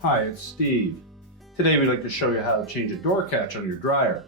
Hi, it's Steve. Today we'd like to show you how to change a door catch on your dryer.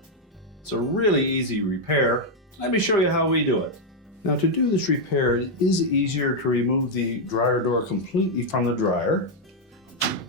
It's a really easy repair. Let me show you how we do it. Now, to do this repair, it is easier to remove the dryer door completely from the dryer.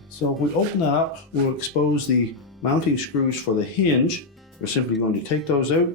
So if we open that up, we'll expose the mounting screws for the hinge. We're simply going to take those out,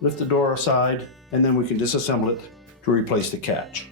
lift the door aside, and then we can disassemble it to replace the catch.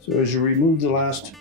So as you remove the last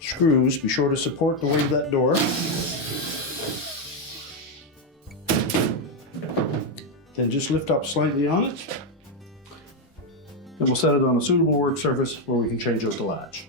screws, be sure to support the weight of that door. Then just lift up slightly on it. And we'll set it on a suitable work surface where we can change out the latch.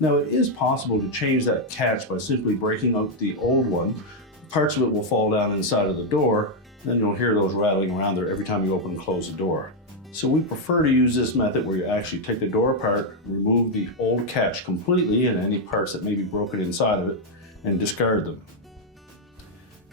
Now, it is possible to change that catch by simply breaking out the old one. Parts of it will fall down inside of the door, and then you'll hear those rattling around there every time you open and close the door. So we prefer to use this method where you actually take the door apart, remove the old catch completely and any parts that may be broken inside of it, and discard them.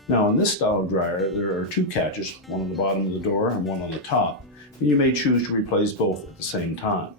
Now, on this style of dryer, there are two catches, one on the bottom of the door and one on the top, and you may choose to replace both at the same time.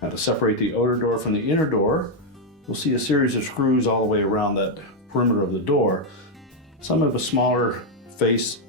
Now, to separate the outer door from the inner door, you'll see a series of screws all the way around that perimeter of the door. Some have a smaller face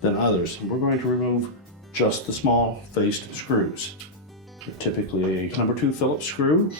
than others, and we're going to remove just the small faced screws. They're typically a number 2 Phillips screw.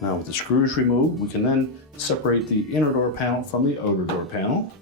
Now, with the screws removed, we can then separate the inner door panel from the outer door panel.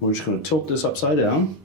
We're just going to tilt this upside down.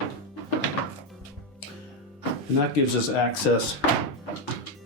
And that gives us access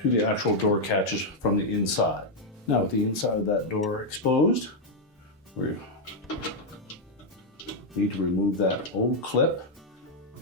to the actual door catches from the inside. Now, with the inside of that door exposed, we need to remove that old clip.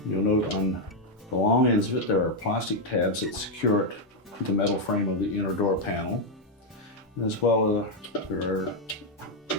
You'll note on the long ends of it there are plastic tabs that secure it to the metal frame of the inner door panel. And as well, there are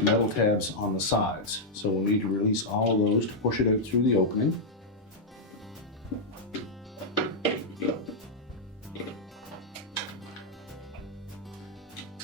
metal tabs on the sides. So we'll need to release all of those to push it out through the opening.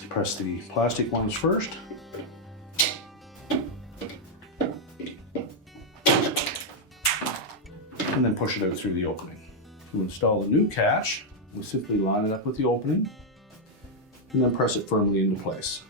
Press the plastic ones first. And then push it out through the opening. To install the new catch, we simply line it up with the opening and then press it firmly into place.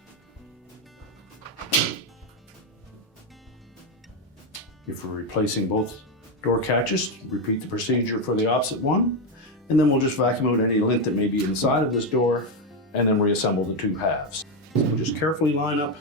If we're replacing both door catches, repeat the procedure for the opposite one, and then we'll just vacuum out any lint that may be inside of this door and then reassemble the two halves. So we'll just carefully line up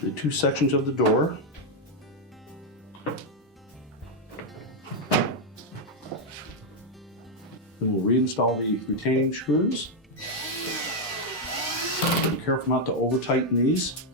the two sections of the door. Then we'll reinstall the retaining screws. Be careful not to over tighten these.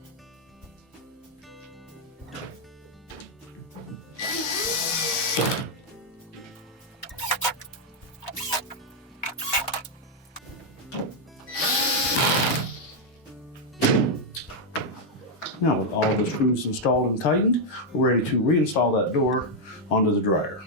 Now, with all the screws installed and tightened, we're ready to reinstall that door onto the dryer.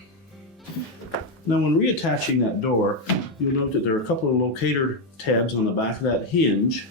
Now, when reattaching that door, you'll note that there are a couple of locator tabs on the back of that hinge.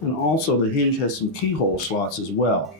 And also the hinge has some keyhole slots as well.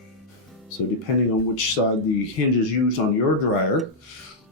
So depending on which side the hinge is used on your dryer,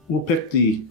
we'll pick the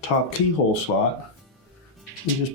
top keyhole slot and just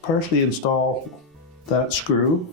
partially install that screw.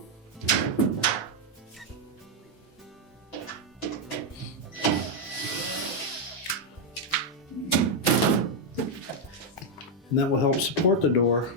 And that will help support the door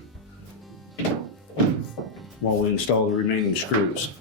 while we install the remaining screws.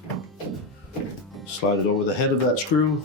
Slide it over the head of that screw,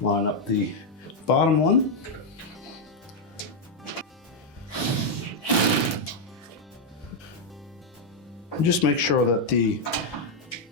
line up the bottom one, and just make sure that the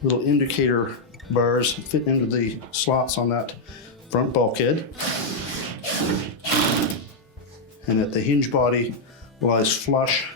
little indicator bars fit into the slots on that front bulkhead, and that the hinge body lies flush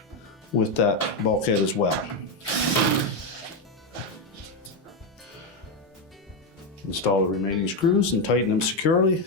with that bulkhead as well. Install the remaining screws and tighten them securely.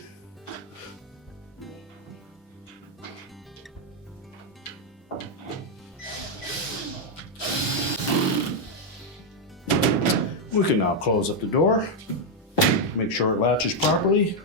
We can now close up the door, make sure it latches properly,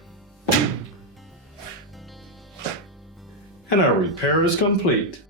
and our repair is complete.